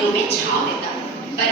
दिनों में छांव देता, पर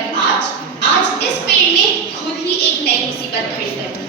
आज इस पेड़ ने खुद ही एक नई मुसीबत खड़ी कर दी।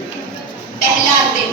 पहला दिन।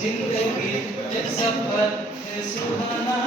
जिंदगी एक सफर है सुहाना,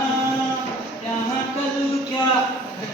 यहाँ कल क्या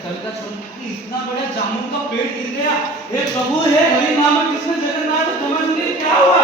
कल का छोड़ इतना बड़ा जामुन का पेड़ गिर गया। हे प्रभु, हे हरि नाम कृष्ण जगन्नाथ, समझ नहीं क्या हुआ।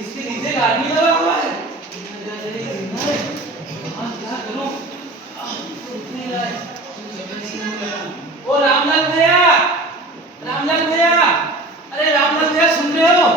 इसके नीचे एक आदमी लगा हुआ है। क्या करूं? ओ रामलाल भैया, रामलाल भैया, अरे रामलाल भैया सुन रहे हो?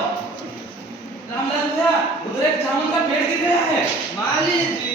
रामलाल भैया, उधर एक जामुन का पेड़ गिर गया है। माली जी,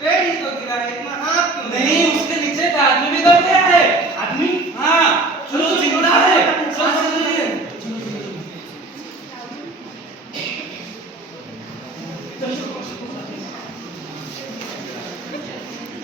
पेड़ ही तो गिरा है, इतना हाथ क्यों? नहीं, उसके नीचे एक आदमी भी दब गया है। आदमी? हाँ, चलो जिंदा है। चलो चलिए।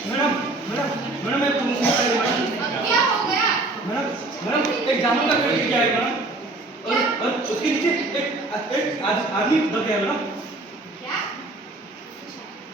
मैडम, मैडम, मैडम एक अब क्या हो गया? मैडम, मैडम एक जामुन का पेड़ गिर गया है मैडम, और उसके नीचे एक आदमी दब गया है मैडम। क्या?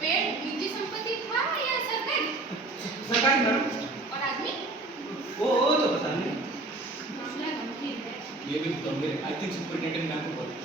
पेड़ निजी संपत्ति था या सरकारी? सरकारी मैडम। और आदमी? वो तो पता नहीं। मामला गंभीर है। ये भी गंभीर है। आई थिंक सुपरिटेंडेंट मैम को बोलना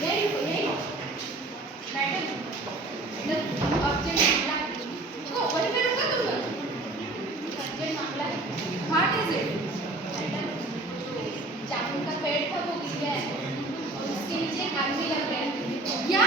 यही मैडम, अर्जेंट मामला है। देखो, वहीं पे रुको तुम लोग। अर्जेंट मामला है। What is it? मैडम, जामुन का पेड़ था वो गिर गया है और उसके नीचे एक आदमी लग गया है। क्या?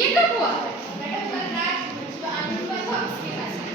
ये कब हुआ? मैडम, कल रात जो आदमी हुआ था उसके पास है।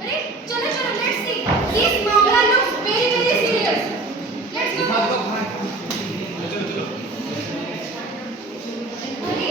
अरे चलो चलो, लेट्स सी। दिस मामला looks very very serious. Let's go. अरे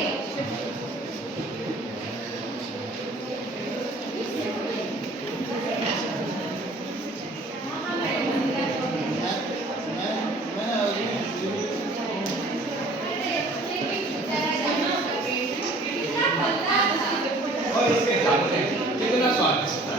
और इसके साथ में कितना स्वादिष्ट था।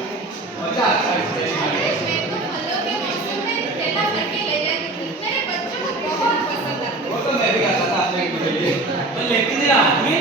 मजा आता है इसके साथ में। मैं तो फलों के मौसम में ठेला भर के ले जाती थी। मेरे बच्चों को बहुत पसंद आता है। वो तो मैं भी खाता था आपने के लिए। तो लेकिन ये आदमी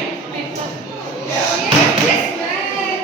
Yes, man.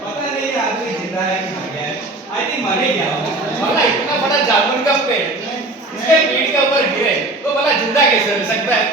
पता नहीं ये आदमी जिंदा है कि मर गया है। आई थिंक मर ही गया होगा। भला इतना बड़ा जामुन का पेड़ इसके पीठ के ऊपर गिरे तो भला जिंदा कैसे रह सकता है?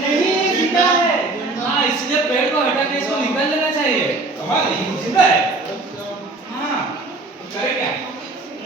नहीं, ये जिंदा है। हाँ, इसलिए पेड़ को हटा के इसको निकाल लेना चाहिए। कमाल नहीं, जिंदा है। हाँ, तो करे क्या?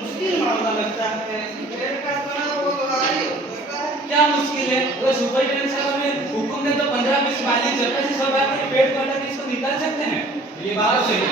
मुश्किल मामला लगता है। पेड़ का तना वो भारी हो सकता है। क्या मुश्किल है? वो सुपरिटेंडेंट साहब ने हुकुम दे तो 15-20 बाली जगह से सब आकर पेड़ को हटा के इसको निकाल सकते हैं। ये बात सही है।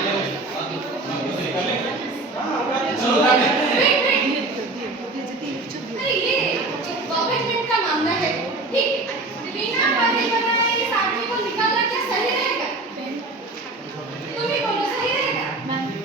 चलो अरे ये गवर्नमेंट का मामला है। ठीक है, बिना फाइल बनाए इस आदमी को निकालना क्या सही रहेगा? तुम ही बोलो, सही रहेगा? नहीं।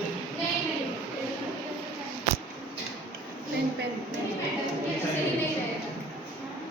ये सही नहीं रहेगा।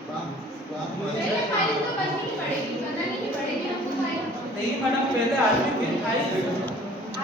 पहले फाइल तो बनानी ही पड़ेगी हमको फाइल। नहीं मैडम, पहले आदमी के फाइल।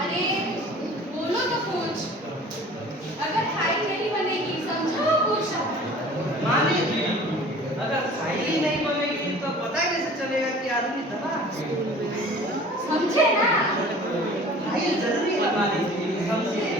अरे बोलो तो कुछ। अगर फाइल नहीं बनेगी समझो कुछ। माली जी, अगर फाइल ही नहीं बनेगी तो पता कैसे चलेगा कि आदमी दबा? समझे ना? फाइल जरूरी है माली जी, समझे?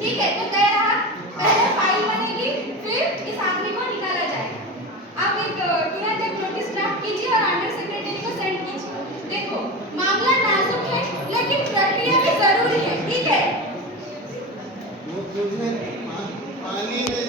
ठीक है, तो कह रहा पहले फाइल बनेगी फिर इस आदमी को निकाला जाएगा। आप तुरंत एक नोटिस ड्राफ्ट कीजिए और अंडर सेक्रेटरी को सेंड कीजिए। देखो, मामला नाजुक है लेकिन प्रक्रिया भी जरूरी है। ठीक है? पानी में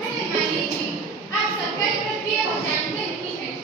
नहीं माली जी, आप सरकारी प्रक्रिया को जानते नहीं हैं।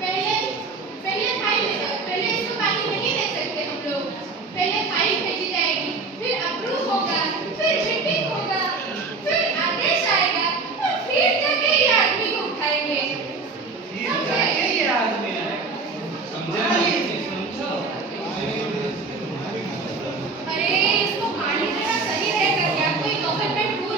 पहले फाइल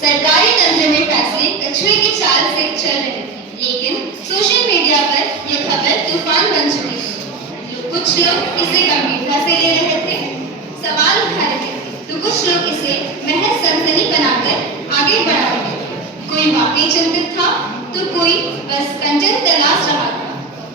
सरकारी तंत्र में फैसले कछुए की चाल से चल रहे थे, लेकिन सोशल मीडिया पर यह खबर तूफान बन चुकी थी। कुछ लोग इसे गंभीरता से ले रहे थे, सवाल उठा रहे थे, तो कुछ लोग इसे महज सनसनी बनाकर आगे बढ़ा रहे थे। कोई वाकई चिंतित था, तो कोई बस कंटेंट तलाश रहा था।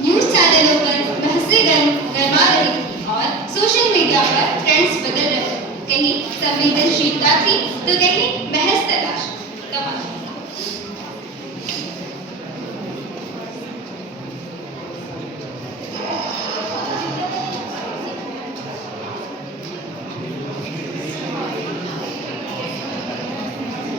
न्यूज चैनलों पर बहसें गरमा रही थी और सोशल मीडिया पर ट्रेंड्स बदल रहे थे। कहीं संवेदनशीलता थी, तो कहीं महज तलाश।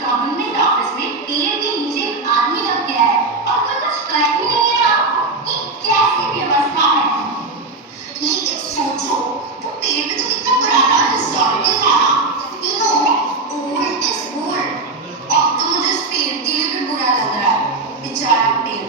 गवर्नमेंट ऑफिस में पेड़ के नीचे एक आदमी लग गया है और कोई कुछ कर ही नहीं है आपको। ये कैसी व्यवस्था है? लेकिन सोचो, वो पेड़ भी तो कितना पुराना हिस्टोरिकल था ना। You know, old is gold। अब तो मुझे इस पेड़ के लिए भी बुरा लग रहा है, बेचारा पेड़।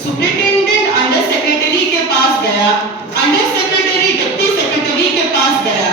सुप्रिंटेंडेंट अंडर सेक्रेटरी के पास गया, अंडर सेक्रेटरी डिप्टी सेक्रेटरी के पास गया,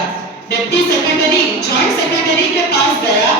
डिप्टी सेक्रेटरी जॉइंट सेक्रेटरी के पास गया,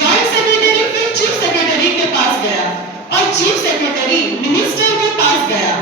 जॉइंट सेक्रेटरी फिर चीफ सेक्रेटरी के पास गया और चीफ सेक्रेटरी मिनिस्टर के पास गया।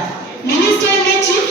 मिनिस्टर ने चीफ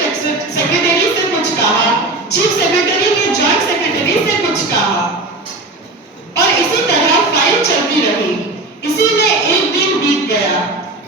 सेक्रेटरी से कुछ कहा, चीफ सेक्रेटरी ने जॉइंट सेक्रेटरी से कुछ कहा और इसी तरह फाइल चलती रही। इसी में एक दिन बीत गया,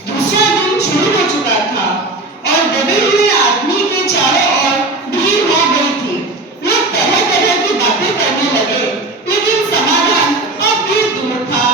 दूसरा दिन शुरू हो चुका था और दबे हुए आदमी के चारों ओर भीड़ हो गई थी। लोग तरह तरह की बातें करने लगे, लेकिन समाधान अब भी दूर था।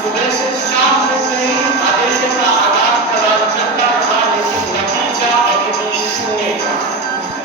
सुबह से शाम तक नहीं आदेश का आगाज करा चलता रहा, लेकिन नतीजा अभी भी शून्य था।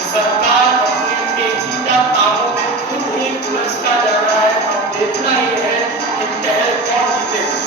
सरकार अपने पेचीदा कामों में खुद ही उलझता जा रहा है। अब देखना ही है कि पहले कौन जीतेगा,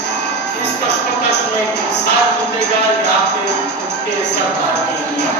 इस कश्मकश में इंसान जीतेगा या फिर उसके सरकार की दुनिया।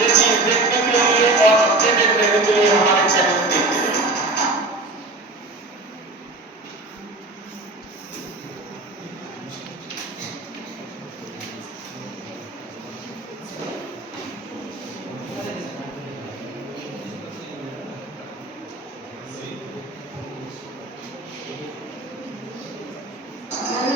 ये चीज देखने के लिए और अपडेटेड रहने के लिए हमारे चैनल देखते रहिए।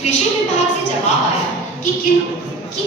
कृषि विभाग से जवाब आया कि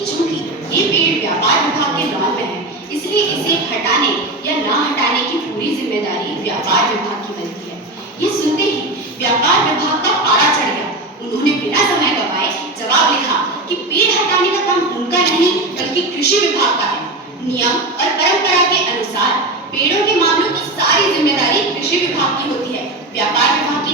चूंकि ये पेड़ व्यापार विभाग के लॉन में है, इसलिए इसे हटाने या ना हटाने की पूरी जिम्मेदारी व्यापार विभाग की बनती है। ये सुनते ही व्यापार विभाग का पारा चढ़ गया। उन्होंने बिना समय गवाए जवाब लिखा कि पेड़ हटाने का काम उनका नहीं बल्कि कृषि विभाग का है। नियम और परंपरा के अनुसार पेड़ों के मामलों की सारी जिम्मेदारी कृषि विभाग की होती है, व्यापार विभाग की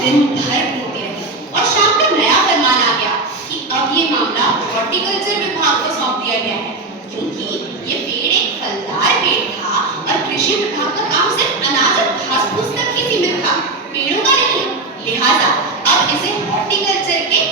दिन भर घूमती रही और शाम को नया फरमान आ गया कि अब ये मामला हॉर्टिकल्चर विभाग को सौंप दिया गया है, क्योंकि ये पेड़ एक फलदार पेड़ था और कृषि विभाग का काम सिर्फ अनाज और घास फूस तक ही सीमित था, पेड़ों का नहीं। लिहाजा अब इसे हॉर्टिकल्चर के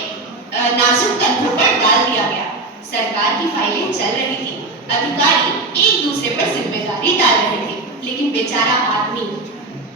नाजुक कंधों पर डाल दिया गया। सरकार की फाइलें चल रही थी, अधिकारी एक दूसरे पर जिम्मेदारी डाल रहे थे, लेकिन बेचारा आदमी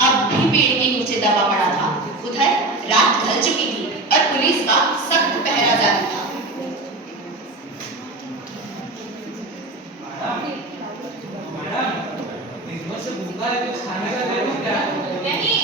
अब भी पेड़ के नीचे दबा पड़ा था। उधर रात ढल चुकी थी और पुलिस का सख्त पहरा जारी था। मैडम, इस बार से भूखा है, कुछ खाने का दे दो क्या? नहीं,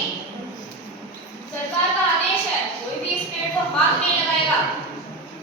सरकार का आदेश है, कोई भी इस पेड़ को हाथ नहीं लगाएगा।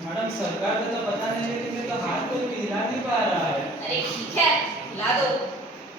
मैडम, सरकार को तो पता नहीं, लेकिन ये तो हाथ कोई भी हिला नहीं पा रहा है। अरे ठीक है, खिला दो,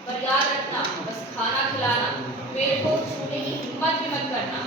पर याद रखना, बस खाना खिलाना, पेड़ को छूने की हिम्मत भी मत करना।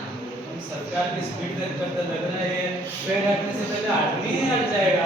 सरकार की स्पीड देखकर तो लग रहा है पेड़ हटने से पहले आदमी ही हट जाएगा।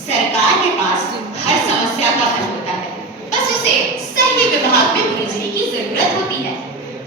सरकार के पास हर समस्या का हल होता है, बस उसे सही विभाग में भेजने की जरूरत होती है।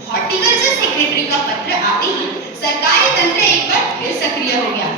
हॉर्टिकल्चर सेक्रेटरी का पत्र आते ही सरकारी तंत्र एक बार फिर सक्रिय हो गया।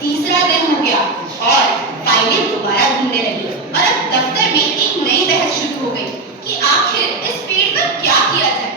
तीसरा दिन हो गया और फाइलें दोबारा घूमने लगी और अब दफ्तर में एक नई बहस शुरू हो गई कि आखिर इस पेड़ पर क्या किया जाए।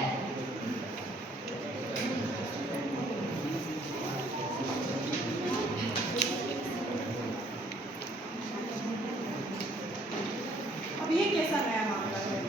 अब ये कैसा नया मामला है?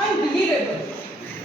अनबिलीवेबल।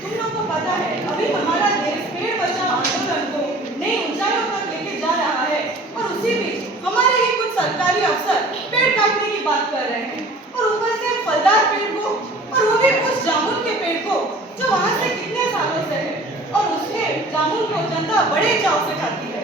तुम लोग को पता है अभी हमारा देश पेड़ बचाओ आंदोलन को नई ऊंचाइयों तक लेके जा रहा है और उसी बीच हमारे ही कुछ सरकारी अफसर पेड़ काटने की बात कर रहे हैं और ऊपर से फलदार पेड़ को, और वो भी उस जामुन के पेड़ को जो वहां से कितने सालों से है और उसके जामुन को जनता बड़े चाव से खाती है।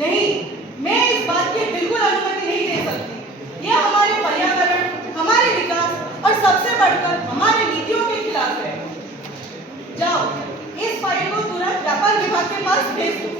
नहीं, मैं इस बात की बिल्कुल अनुमति नहीं दे सकती। यह हमारे पर्यावरण, हमारे विकास और सबसे बढ़कर हमारे नीतियों के खिलाफ है। जाओ, इस फाइल को तुरंत व्यापार विभाग के पास भेज दो।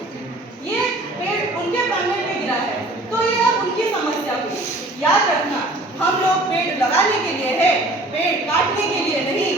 ये पेड़ उनके प्रांगण में गिरा है, तो ये अब उनकी समस्या हुई। याद रखना, हम लोग पेड़ लगाने के लिए है, पेड़ काटने के लिए नहीं।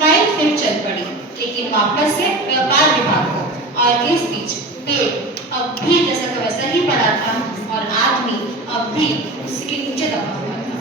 फाइल फिर चल पड़ी, लेकिन वापस से व्यापार विभाग को, और इस बीच पेड़ अब भी जैसा का वैसा ही पड़ा था और आदमी अब भी उसके नीचे दबा हुआ था।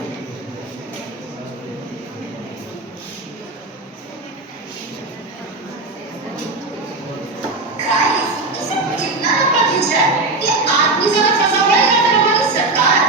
गाइस, इसे कितना लंबा खींचा है? ये आदमी ज़्यादा फंसा हुआ है या फिर हमारी सरकार?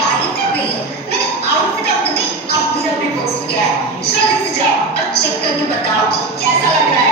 बाय द वे, मैंने आउटफिट ऑफ द डे अपनी पोस्ट किया है। जल्दी से जाओ और चेक करके बताओ कि कैसा लग रहा है।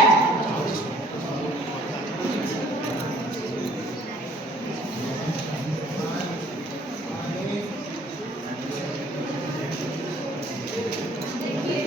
देखिए,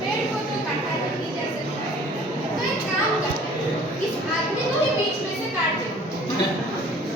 पेड़ को तो काटा नहीं जा सकता है, तो एक काम करते हैं, इस आदमी को ही बीच में से काट दो।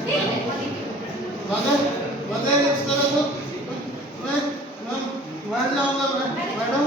ठीक है? मगर इस तरह तो मैं मर जाऊंगा मैडम।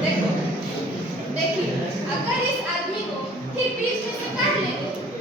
देखो, देखिए, अगर इस आदमी को ठीक बीच में से काट ले,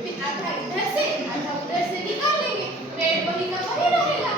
फिर आधा इधर से आधा उधर से निकाल लेंगे, पेड़ वही का वही रहेगा।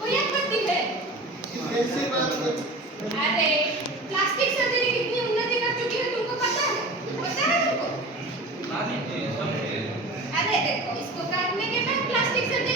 कोई आपत्ति है? कैसी बात कर? अरे, प्लास्टिक सर्जरी कितनी उन्नति कर चुकी है तुमको पता है? पता है तुमको? अरे देखो, इसको काटने के बाद प्लास्टिक सर्जरी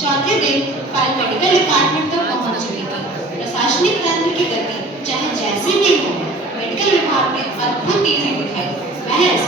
चौथे दिन फाइल मेडिकल डिपार्टमेंट तक पहुंच चुकी थी। प्रशासनिक तंत्र की गति चाहे जैसी भी हो, मेडिकल विभाग में अद्भुत तेजी दिखाई। महज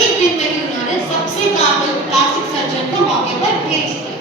एक दिन में ही उन्होंने सबसे काबिल प्लास्टिक सर्जन को मौके पर भेज दिया।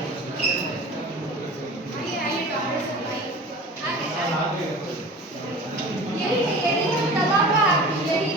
आइए डॉक्टर साहब आइए, यही है दवा यही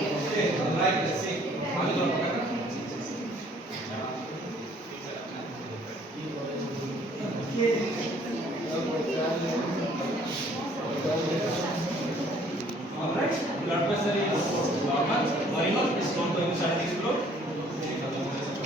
Alright, blood pressure is normal. Why not? It's not going to start explode.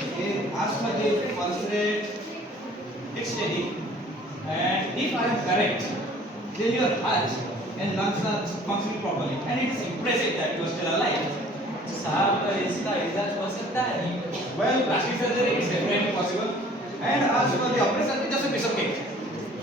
Okay, as per the pulse rate, it's steady. And if I am correct, then your heart and lungs are functioning properly. And it is impressive that you are still alive. साहब इसका इलाज हो सकता है? Well, plastic surgery is definitely possible. And as for the operation, it's just a piece of cake.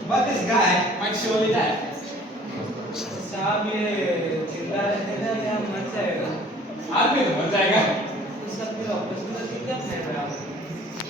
But this guy might surely die. साहब ये जिंदा रहेगा या मर जाएगा? आदमी तो मर जाएगा। इसका फिर ऑपरेशन का कितना फायदा?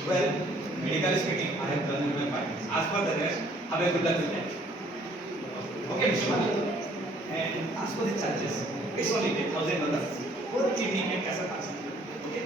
Well, medically speaking, I have done my part. As per the rest, have a good luck with that. Okay, Mr. Malik. And as for the charges, it's only $10,000 for kidney and cancer transplant. Okay?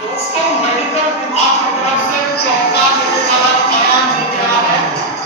दोस्तों medical विभाग की तरफ से चौंकाने वाला बयान दिया है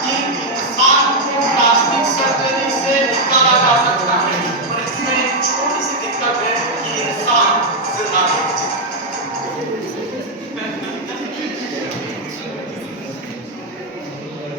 कि इंसान को प्लास्टिक सर्जरी से निकाला जा सकता है, और इसमें एक छोटी सी दिक्कत है कि इंसान जिंदा है।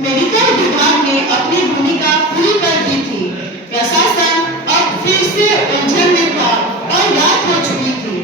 मेडिकल विभाग ने अपनी भूमिका पूरी कर दी थी। प्रशासन अब फिर से उलझन में था और रात हो चुकी थी।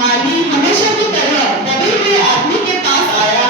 माली हमेशा की तरह दबे हुए आदमी के पास आया।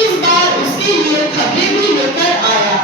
इस बार उसके लिए खबरें भी लेकर आया।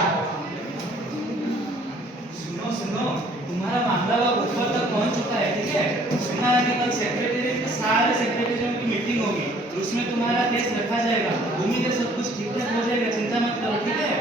सुनो सुनो, तुम्हारा मामला ऊपर तक पहुंच चुका है, ठीक है? सुना है कि कल सेक्रेटेरिएट के सारे सेक्रेटरियों की मीटिंग होगी, उसमें तुम्हारा केस रखा जाएगा। उम्मीद है सब कुछ ठीक ठाक हो जाएगा, चिंता मत करो, ठीक है?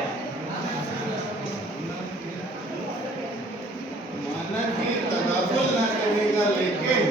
माना कि तगाफुल ना करेगा, लेकिन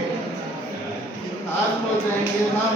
आज पहुंचाएंगे हम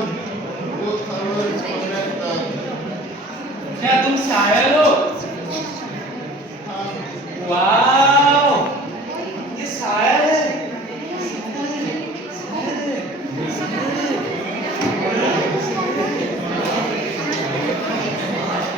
वो खबर तक। क्या तुम शायर हो? हाँ, वाओ, ये शायर है।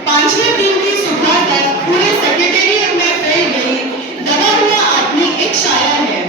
पांचवें दिन की सुबह तक पूरे सेक्रेटेरिएट में फैल गई। दबा हुआ आदमी एक शायर है।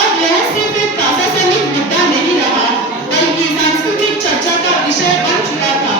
अब यह सिर्फ एक प्रशासनिक मुद्दा नहीं रहा, बल्कि सांस्कृतिक चर्चा का विषय बन चुका था।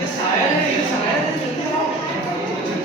ये शायर है, ये शायर है, जल्दी आओ। ये शायर है।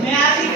मैं आपकी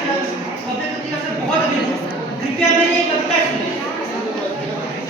शब्द प्रतिभा से बहुत अभिभूत हूं। कृपया मेरी एक कविता सुनिए।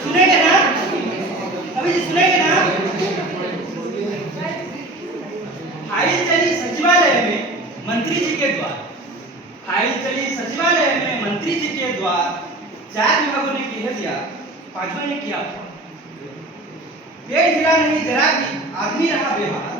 सुनेंगे ना? अभी जी सुनेंगे ना? फाइल चली सचिवालय में मंत्री जी के द्वार। फाइल चली सचिवालय में मंत्री जी के द्वार। 4 विभागों ने कह दिया, 5वें ने किया। पेड़ हिला नहीं जरा भी, आदमी रहा बेहाल।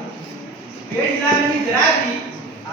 पेड़ हिला नहीं जरा भी,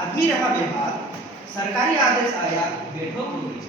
आदमी रहा बेहाल। सरकारी आदेश आया, बैठो पूरी।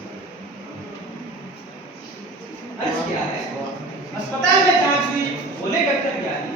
अर्ज क्या है? अस्पताल में जांच हुई, बोले डॉक्टर ज्ञानी।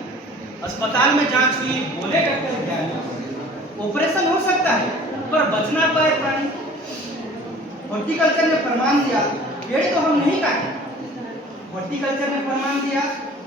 अस्पताल में जांच हुई, बोले डॉक्टर ज्ञानी। ऑपरेशन हो सकता है, पर बच ना पाए प्राणी। हॉर्टिकल्चर ने फरमान दिया, पेड़ तो हम नहीं काटेंगे। हॉर्टिकल्चर ने फरमान दिया,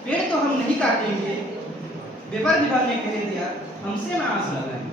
पेड़ तो हम नहीं काटेंगे। व्यापार विभाग ने कह दिया, हमसे ना आस लगाएं,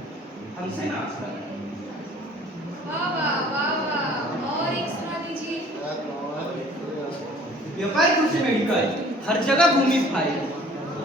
हमसे ना आस लगाएं। वाह वाह वाह वाह, और एक सुना दीजिए। व्यापार कृषि मेडिकल हर जगह घूमी फाइल।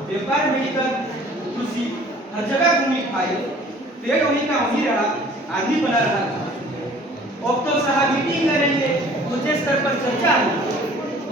व्यापार मेडिकल कृषि हर जगह घूमी फाइल। पेड़ वहीं का वहीं रहा, आदमी बना रहा था। अब तो साहब मीटिंग करेंगे, उच्च स्तर पर चर्चा होगी।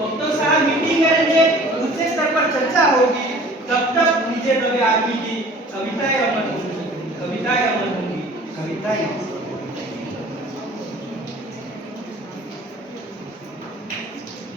अब तो साहब मीटिंग करेंगे, उच्च स्तर पर चर्चा होगी। तब तक नीचे दबे आदमी की कविताएं अमर होंगी, कविताएं अमर होंगी, कविताएं अमर होंगी।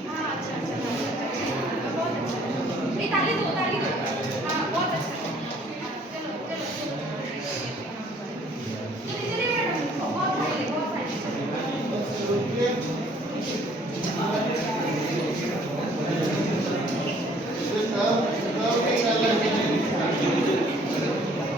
हाँ, अच्छा, बहुत अच्छा। नहीं, ताली दो। हाँ, बहुत अच्छा। चलो। चलिए मैडम, बहुत फाइनल। रुकिए।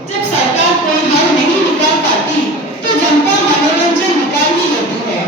जब सरकार कोई हल नहीं निकाल पाती तो जनता मनोरंजन निकाल ही लेती है।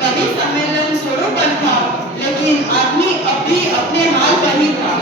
कभी सम्मेलन छोड़ो पर था, लेकिन आदमी अब भी अपने हाल पर ही था।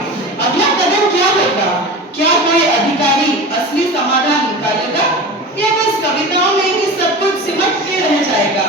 अगला कदम क्या होगा? क्या कोई अधिकारी असली समाधान निकालेगा या बस कविताओं में ही सब कुछ सिमट के रह जाएगा?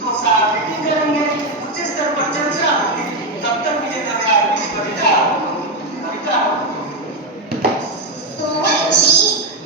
तो साथ मीटिंग करेंगे, उच्च स्तर पर चर्चा होगी। तब तक मुझे नए आदमी की कविता कोमल जी,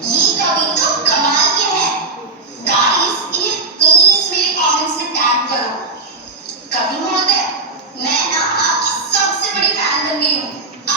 ये कवि तो कमाल के हैं। गाइस, इन्हें प्लीज मेरे कमेंट्स में टैग करो। कवि महोदय, मैं ना आपकी सबसे बड़ी फैन बन गई हूँ।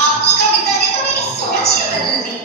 आपकी कविता ने तो मेरी सोच ही बदल दी।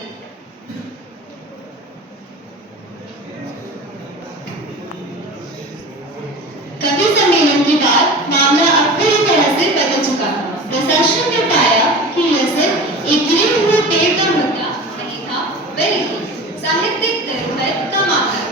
कवि सम्मेलन के बाद मामला अब पूरी तरह से बदल चुका। प्रशासन ने पाया कि यह सिर्फ एक गिरे हुए पेड़ का मुद्दा नहीं था, बल्कि साहित्यिक धरोहर का मामला।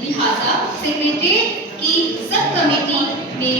लिहाजा सेक्रेटेरिएट की सब कमेटी में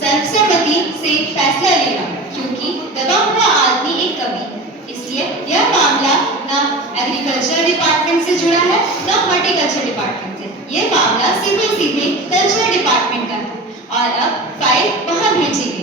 सर्वसम्मति से फैसला लिया, क्योंकि दबा हुआ आदमी एक कवि है। इसलिए यह मामला ना एग्रीकल्चर डिपार्टमेंट से जुड़ा है, ना हॉर्टिकल्चर डिपार्टमेंट से। यह मामला सीधे कल्चर डिपार्टमेंट का है और अब फाइल वहां भेजी गई।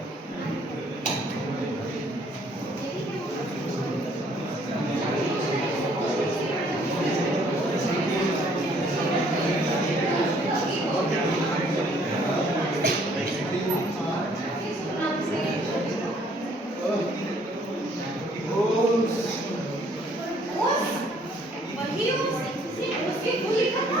उसके फूल लिखा था।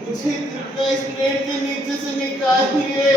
मुझे कृपया इस प्लेट के नीचे से निकालिए।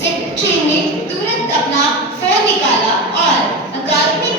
सेक्रेटरी ने तुरंत अपना फोन निकाला और अकादमी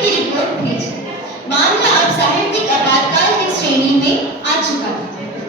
की रिपोर्ट भेजी। मामला अब साहित्यिक आपातकाल की श्रेणी में आ चुका था।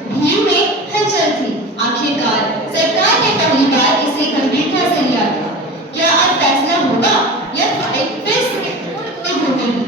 भीड़ में हलचल थी। आखिरकार सरकार ने पहली बार इसे गंभीरता से लिया था। क्या अब फैसला होगा या फाइल फिर से गोल घूमेगी?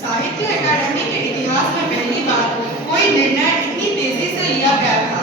साहित्य अकादमी के इतिहास में पहली बार कोई निर्णय इतनी तेजी से लिया गया था।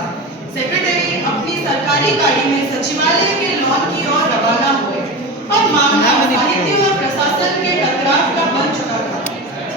सेक्रेटरी अपनी सरकारी गाड़ी में सचिवालय के लॉन की ओर रवाना हुए और मामला साहित्य और प्रशासन के टकराव का बन चुका था।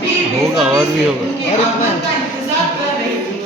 भीड़ होगा और भी होगा उनके आगमन का इंतजार कर रही थी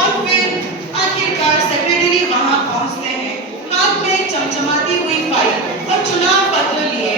और फिर आखिरकार सेक्रेटरी वहां पहुंचते हैं, हाथ में चमचमाती हुई फाइल और चुनाव पत्र लिए।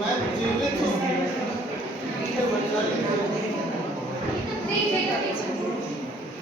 मैं जीवित हूँ। मुझे बचा लीजिए।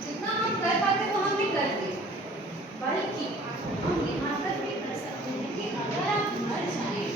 जितना हम कर पाते वो हम भी करते, बल्कि हम यहाँ तक भी कर सकते हैं कि अगर आप मर जाएं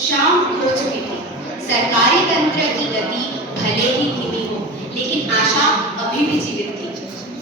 शाम हो चुकी थी। सरकारी तंत्र की गति भले ही धीमी हो, लेकिन आशा अभी भी जीवित थी।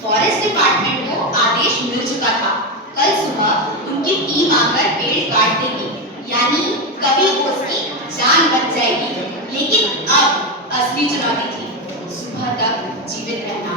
फॉरेस्ट डिपार्टमेंट को आदेश मिल चुका था। कल सुबह उनकी टीम आकर पेड़ काट देगी, यानी कभी उसकी जान बच जाएगी। लेकिन अब असली चुनौती थी सुबह तक जीवित रहना।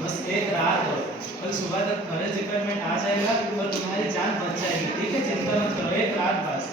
बस एक रात और कल सुबह तक फॉरेस्ट डिपार्टमेंट आ जाएगा और तुम्हारी जान बच जाएगी। ठीक है, चिंता मत करो, एक रात बस।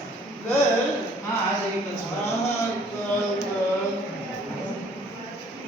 हाँ, आ जाएगी कल सुबह।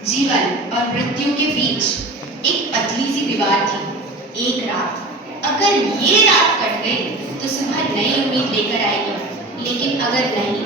जीवन और मृत्यु के बीच एक पतली सी दीवार थी। एक रात, अगर ये रात कट गई तो सुबह नई उम्मीद लेकर आएगी, लेकिन अगर नहीं,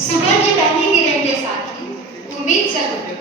सुबह की पहली किरण के साथ ही उम्मीद जग उठी।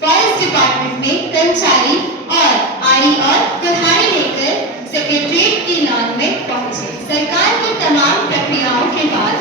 फॉरेस्ट डिपार्टमेंट में कर्मचारी और आड़ी और कुल्हाड़ी लेकर सेक्रेटरीट की लॉन में पहुंचे। सरकार की तमाम प्रक्रियाओं के बाद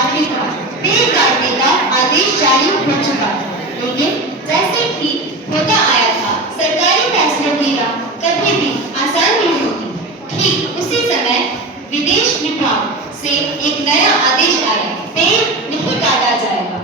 आखिरकार पेड़ काटने का आदेश जारी हो चुका था। लेकिन जैसे ठीक होता आया था, सरकारी फैसलों की राह कभी भी आसान नहीं होती। ठीक उसी समय विदेश विभाग से एक नया आदेश आया, पेड़ नहीं काटा जाएगा।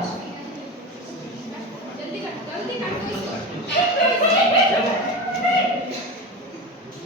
जल्दी काटो इसको।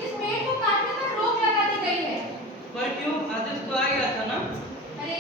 इस पेड़ को काटने पर रोक लगा दी गई है। पर क्यों? आदेश तो आ गया था ना। अरे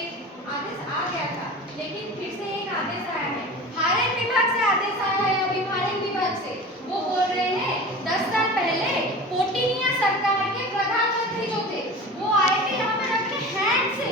आदेश आ गया था, लेकिन फिर से एक आदेश आया है। हारेन विभाग से आदेश आया है, अभिभाषण विभाग से। वो बोल रहे हैं 10 साल पहले कोटिनिया सरकार के प्रधानमंत्री जो थे, वो आए थे यहाँ पर अपने हैंड से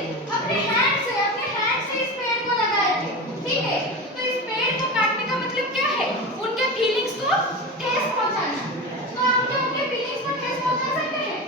इस पेड़ को लगाए थे। ठीक है, तो इस पेड़ को काटने का मतलब क्या है? उनके फीलिंग्स को ठेस पहुंचाना। तो हम क्या उनके फीलिंग्स को ठेस पहुंचा सकते हैं?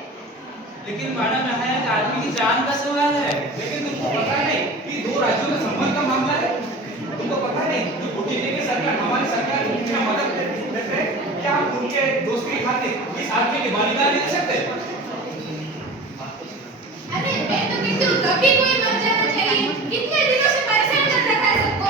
लेकिन मैडम, यहाँ एक आदमी की जान का सवाल है। लेकिन तुमको पता नहीं कि दो राज्यों में संबंध का मामला है? तुमको पता नहीं जो कोटिनिया की सरकार, हमारी सरकार उनकी मदद करते हैं, क्या हम उनके दोस्त के खातिर इस आदमी की बलिदान दे सकते हैं? अरे मैं तो कहती हूँ कभी कोई मर जाना चाहिए। कितने दिनों से परेशान कर रखा है सबको।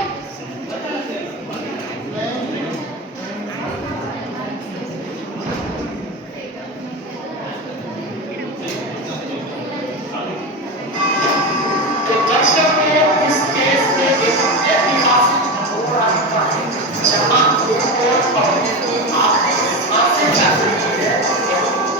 तो दर्शक को इस केस में एक ऐतिहासिक मोड़ आता है, जहां एक और पब्लिक की आंखें जाग रही है,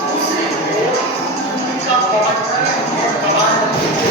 दूसरी ओर उनका पवन और कमान ऐसा लगता है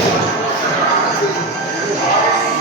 कि सरकार की प्रायोरिटी पूरी तरह से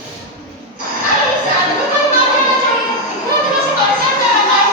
अरे इस आदमी को ही मार देना चाहिए। वो दिनों से परेशान कर रखा है।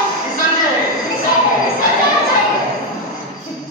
सजा चाहिए।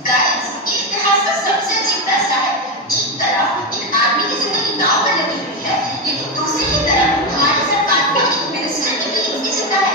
गाइस, ये इतिहास का सबसे अजीब फैसला है। एक तरफ एक आदमी की जिंदगी दांव पर लगी हुई है, लेकिन दूसरी की तरफ हमारी सरकार को एक मिनिस्टर की फीलिंग्स की चिंता है।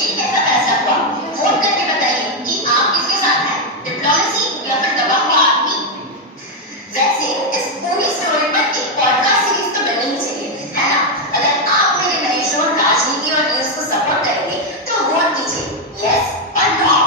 ये कैसा फैसला हुआ? वोट करके बताइए कि आप किसके साथ हैं, डिप्लोमेसी या फिर दबा हुआ आदमी। वैसे इस पूरी स्टोरी पर एक पॉडकास्ट सीरीज तो बननी ही चाहिए, है ना? अगर आप मेरे नए शो राजनीति और न्यूज को सपोर्ट करेंगे तो वोट कीजिए, यस और नो।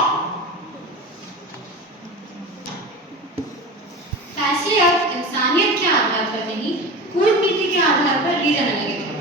फैसले अब इंसानियत के आधार पर नहीं, कूटनीति के आधार पर लिए जाने लगे थे।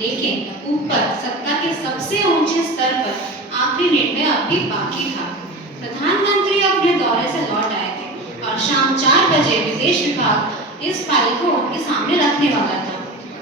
लेकिन ऊपर सत्ता के सबसे ऊंचे स्तर पर आखिरी निर्णय अब भी बाकी था। प्रधानमंत्री अपने दौरे से लौट आए थे और शाम 4 बजे विदेश विभाग इस फाइल को उनके सामने रखने वाला था।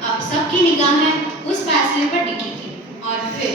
अब सबकी निगाहें उस फैसले पर टिकी थी और फिर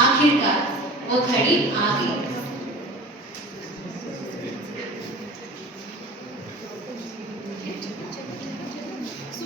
आखिरकार वो घड़ी आ गई।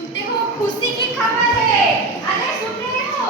देखो खुशी की खबर है। अरे सुन रहे हो,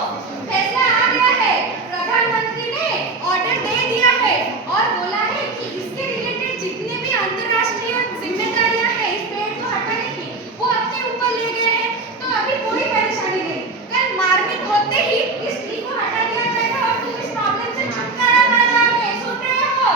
फैसला आ गया है। प्रधानमंत्री ने ऑर्डर दे दिया है और बोला है कि इसके रिलेटेड जितने भी अंतर्राष्ट्रीय जिम्मेदारियां हैं इस पेड़ को हटाने की, वो अपने ऊपर ले गए हैं। तो अभी कोई परेशानी नहीं। कल मार्केट होते ही इस ट्री को हटा दिया जाएगा और तुम इस प्रॉब्लम से छुटकारा पा जाओगे। सुन रहे हो?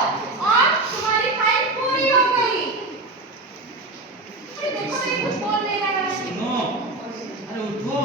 और तुम्हारी फाइल पूरी हो गई। अरे देखो ये कुछ बोल नहीं रहा है। सुनो, अरे उठो।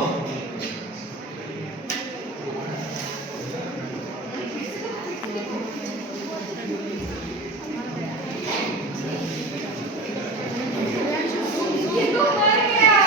ये तो मर गया।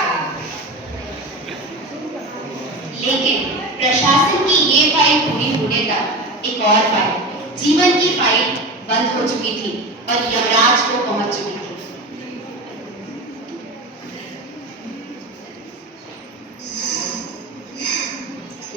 लेकिन प्रशासन की ये फाइल पूरी होने तक एक और फाइल, जीवन की फाइल बंद हो चुकी थी और यमराज को पहुंच चुकी थी।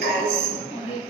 गाइस,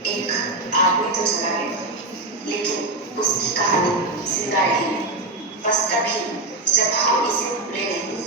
एक आदमी तो चला गया, लेकिन उसकी कहानी जिंदा रही। बस तभी जब हम इसे भूले नहीं,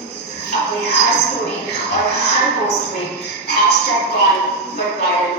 अपने हर स्टोरी और हर पोस्ट में #GoneButViral,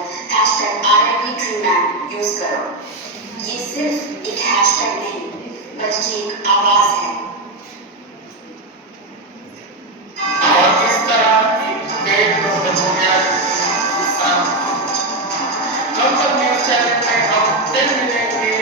#RIPTreeman यूज करो। ये सिर्फ एक हैशटैग नहीं, बल्कि एक आवाज है। और किस तरह एक पेड़ को बचाया किसान। लोकल न्यूज़ चैनल में हम फिर मिलेंगे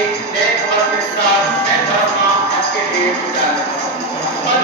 एक नए खबर के साथ। मैं धर्मा आज के लिए विदा लेता हूं। पर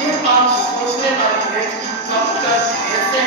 ये बात सोचने वाली है कि कब तक ऐसे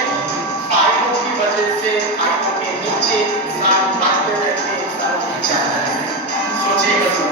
फाइलों की वजह से आंखों के नीचे इंसान मारते रहते हैं, इंसानों की जान रहते हैं। सोचिएगा तो।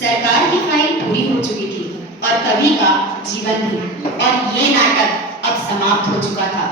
सरकार की फाइल पूरी हो चुकी थी और कवि का जीवन भी, और ये नाटक अब समाप्त हो चुका था।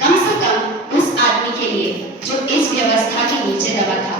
कम से कम उस आदमी के लिए जो इस व्यवस्था के नीचे दबा था।